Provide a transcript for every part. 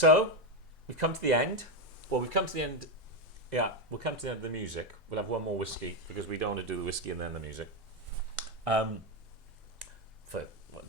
So, we've come to the end. Well, we've come to the end. Yeah, we'll come to the end of the music. We'll have one more whiskey because we don't want to do the whiskey and then the music. For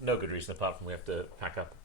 no good reason apart from we have to pack up.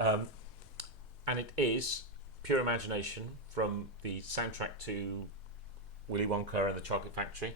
And it is Pure Imagination from the soundtrack to Willy Wonka and the Chocolate Factory,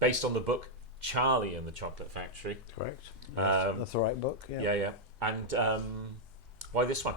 based on the book Charlie and the Chocolate Factory. Correct. That's the right book. Yeah. Yeah. And why this one?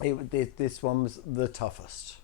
This one was the toughest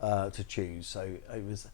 to choose. So it was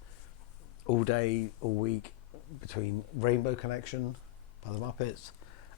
all day, all week between Rainbow Connection by the Muppets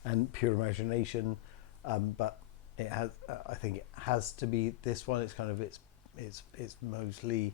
and Pure Imagination, but it has. I think it has to be this one. It's kind of it's mostly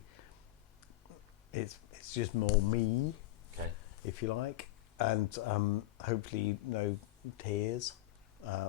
it's just more me, okay, if you like, and hopefully no tears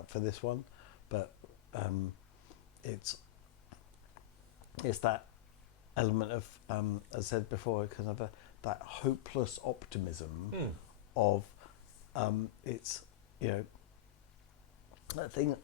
for this one, but it's that element of as I said before, kind of that hopeless optimism of it's, you know, that thing.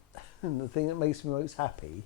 The thing that makes me most happy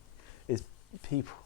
is people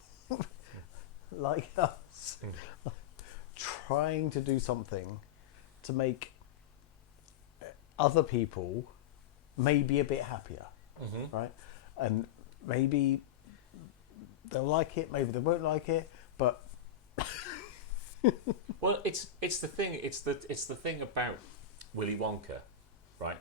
like us trying to do something to make other people maybe a bit happier, right? And maybe they'll like it, maybe they won't like it, but well, it's the thing. It's the thing about Willy Wonka, right?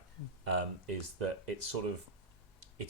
Is that it's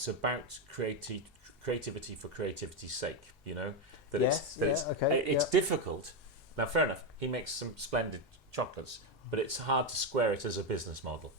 about creativity for creativity's sake. You know that it's difficult. Now, fair enough. He makes some splendid chocolates, but it's hard to square it as a business model.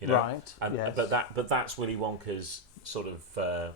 You know? Right. And, yes. But that's Willy Wonka's sort of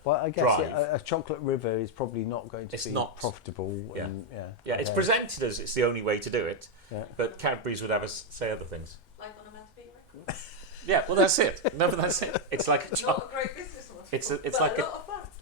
well, I guess drive. a chocolate river is probably not going to be not profitable. Yeah. And, It's presented as it's the only way to do it. Yeah. But Cadbury's would have us say other things. Like Onomatopoeia Records. Yeah, well, that's it. No, but that's it. It's like a Not a great business model.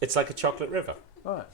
It's like a chocolate river. Right.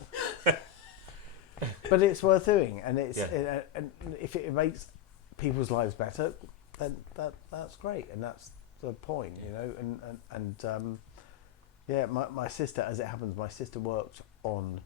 But it's worth doing, and and if it makes people's lives better, then that's great, and that's the point, you know. And my sister, as it happens, my sister worked on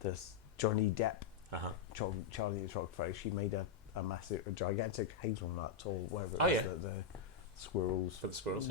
this Johnny Depp Charlie and the Chocolate Factory. She made a gigantic hazelnut or whatever it was that the squirrels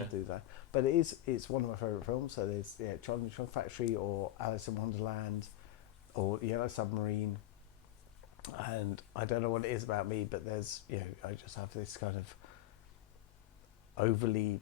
do that. But it's one of my favourite films. So there's Charlie and the Chocolate Factory or Alice in Wonderland or Yellow Submarine. And I don't know what it is about me, but there's, I just have this kind of overly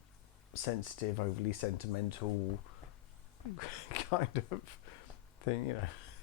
sensitive, overly sentimental kind of thing,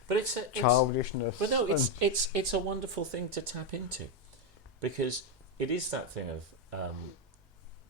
But it's childishness. But no, it's a wonderful thing to tap into, because it is that thing of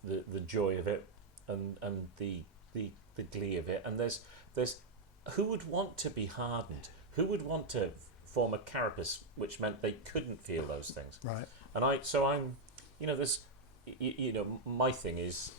the joy of it and the glee of it. And there's who would want to be hardened? Who would want to form a carapace which meant they couldn't feel those things? Right. And I'm there's my thing is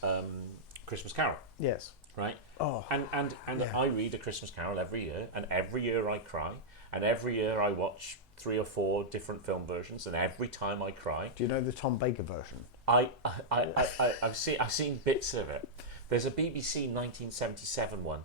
Christmas Carol. Yes. Right. Oh. And I read A Christmas Carol every year, and every year I cry, and every year I watch 3 or 4 different film versions, and every time I cry. Do you know the Tom Baker version? I've seen bits of it. There's a BBC 1977 one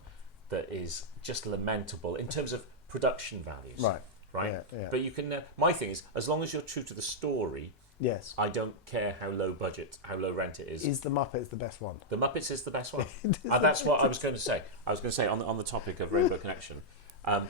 that is just lamentable in terms of production values. Right. Right. Yeah. But you can. My thing is, as long as you're true to the story. Yes. I don't care how low budget, how low rent it is. Is the Muppets the best one? The Muppets is the best one. That's what I was going to say. I was going to say on the topic of Rainbow Connection. I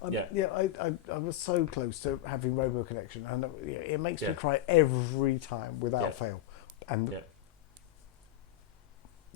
was so close to having Rainbow Connection, and it makes me cry every time without fail. And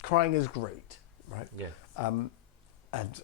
crying is great, right? Yeah. And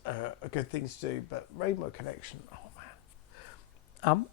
a good thing to do, but Rainbow Connection, oh man.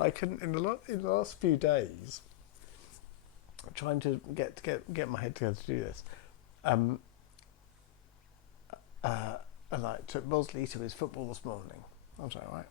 I couldn't in the last few days, trying to get my head together to do this, and I took Bosley to his football this morning. I was like, right,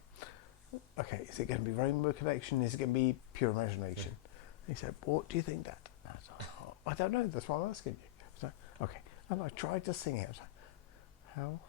okay, is it going to be Rainbow Connection? Is it going to be Pure Imagination? He said, what do you think, Dad? And I was like, oh, I don't know. That's why I'm asking you. I was like, okay, and I tried to sing it. I was like, how?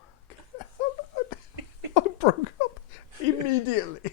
I broke up immediately.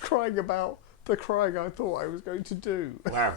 Crying about the crying I thought I was going to do. Wow.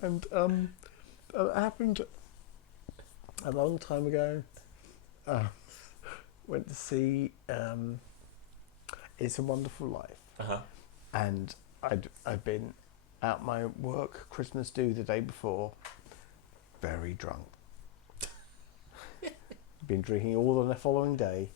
And it happened a long time ago, went to see It's a Wonderful Life, and I'd been at my work Christmas do the day before, very drunk. Been drinking all on the following day.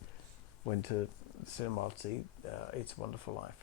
Went to the cinema to see It's a Wonderful Life,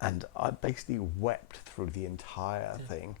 and I basically wept through the entire thing,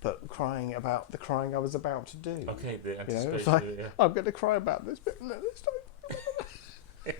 but crying about the crying I was about to do. Okay, the You know, anticipation. it's like, I'm going to cry about this bit, and then this time.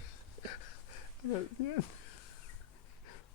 And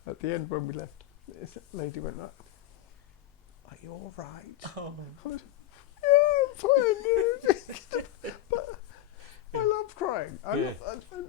at the end, when we left, this lady went like, "Are you all right?" Oh. I was, "Yeah, I'm fine." But I love crying.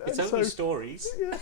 It's and only stories. Yeah.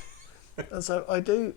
And so I do.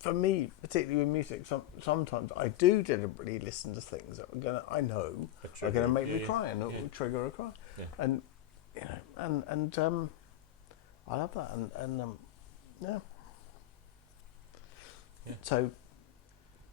For me, particularly with music, sometimes I do deliberately listen to things that I know are going to make me cry, and it will trigger a cry. Yeah. And you know, and I love that, and yeah. So.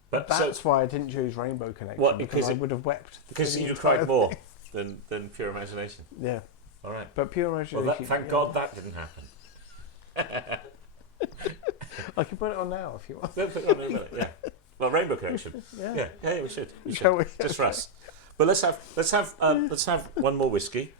But That's why I didn't choose Rainbow Connection. What, because because I it- would have wept. because the you entire cried more thing. than pure imagination. Yeah, All right. but pure Well, imagination. thank God that didn't happen. I can put it on now if you want. No, put it on in a minute. Yeah. Well, Rainbow Connection. Yeah. Yeah, we should. Shall we? Just for us. But let's have one more whiskey.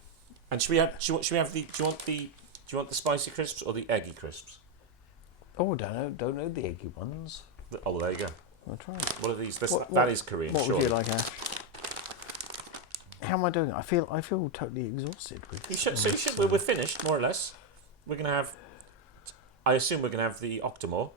And should we have do you want the spicy crisps or the eggy crisps? Oh, don't know the eggy ones. Oh, well, there you go. I'll try. What are these? What is Korean. What surely. would you like, Ash? How am I doing? I feel totally exhausted with. You should. We're finished more or less. We're gonna have. I assume we're gonna have the Octomore.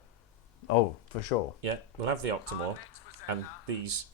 Oh, for sure. Yeah, we'll have the Octomore and these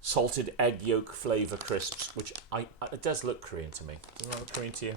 salted egg yolk flavour crisps, which it does look Korean to me. Does it look Korean to you?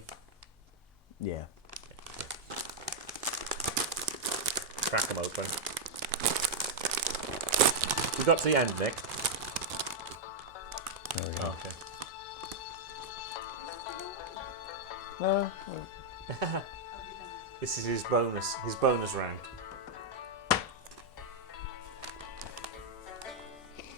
Yeah. Crack them open. We got to the end, Nick. There we go. Okay. No. This is his bonus round.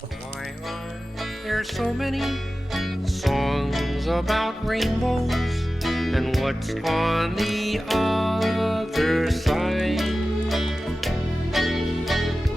Why are there so many songs about rainbows? And what's on the other side?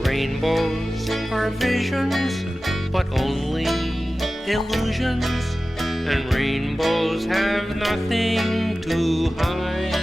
Rainbows are visions, but only illusions. And rainbows have nothing to hide.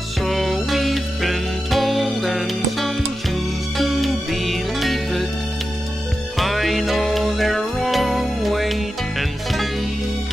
So we've been told, and some choose to believe it. I know they're wrong, wait and see.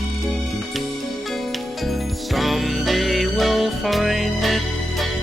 Someday we'll find it,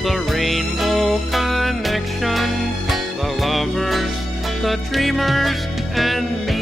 the rainbow connection, the lovers, the dreamers, and me.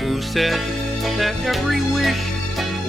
Who said that every wish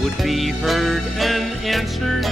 would be heard and answered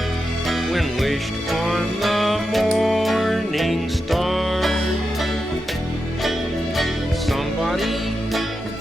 when wished on the morning star? Somebody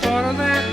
thought of that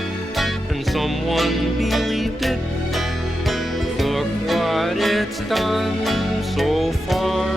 and someone believed it. Look what it's done so far.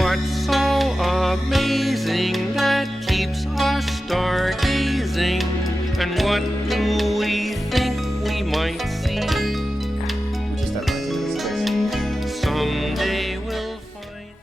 What's so amazing that keeps us stargazing? And what do we think we might see? Someday we'll find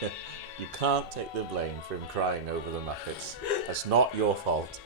it. You can't take the blame for him crying over the Muppets. That's not your fault.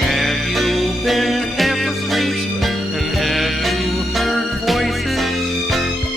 Have you been half asleep? And have you heard voices?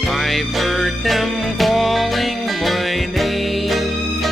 I've heard them calling my name.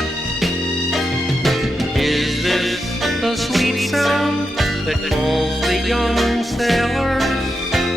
Is this the sweet sound that calls the young sailors?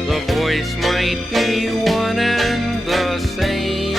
The voice might be one and the same.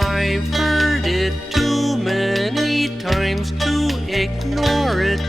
I've heard it too many times to ignore it.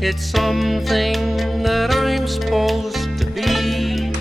It's something that I'm supposed to be.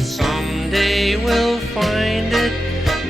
Someday will find it,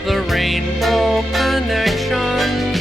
the rainbow connection,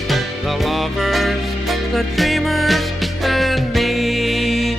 the lovers, the dreamers, and me.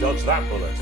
Dodge that bullet.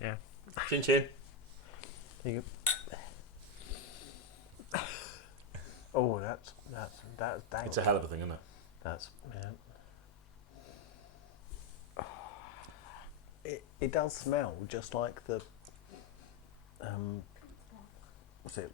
Yeah. Chin chin. There you go. Oh, that's dang. It's a hell of a thing, isn't it? That's it does smell just like the what's it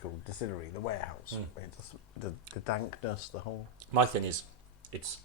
called, distillery, the warehouse. It does, the dankness, the whole. My thing is, it's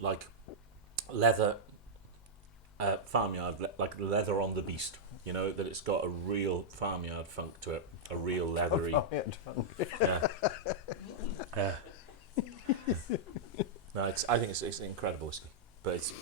like leather farmyard, like leather on the beast. You know, that it's got a real farmyard funk to it, a real leathery. Yeah. Yeah. No, I think it's an incredible whiskey, but it's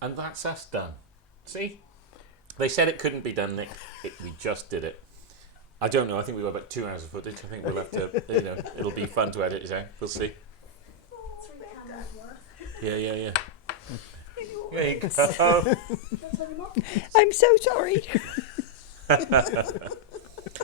and that's us done. See, they said it couldn't be done, Nick. We just did it. I don't know. I think we've got about 2 hours of footage. I think we'll have to. You know, it'll be fun to edit it out. We'll see. 3 cameras worth. Yeah. There you go. I'm so sorry.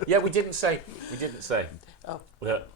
Yeah, we didn't say. Oh. That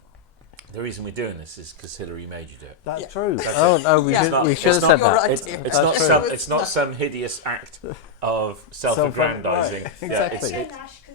the reason we're doing this is because Hilary made you do it. That's Yeah. true. That's Oh it. no, we Yeah. should It's have not said your that. idea. It's not true. some. It's not some hideous act of self-aggrandizing. Right, Yeah, exactly.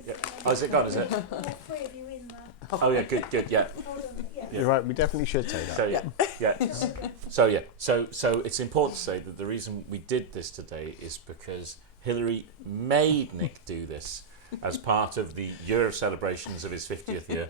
it's, oh, is it gone? Is it? All 3 of you in there. Oh yeah, good. Yeah. Hold on, yeah. You're right. We definitely should say that. So yeah. So it's important to say that the reason we did this today is because Hilary made Nick do this as part of the year of celebrations of his 50th year,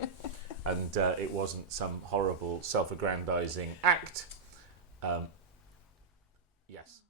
and it wasn't some horrible self-aggrandizing act. Yes.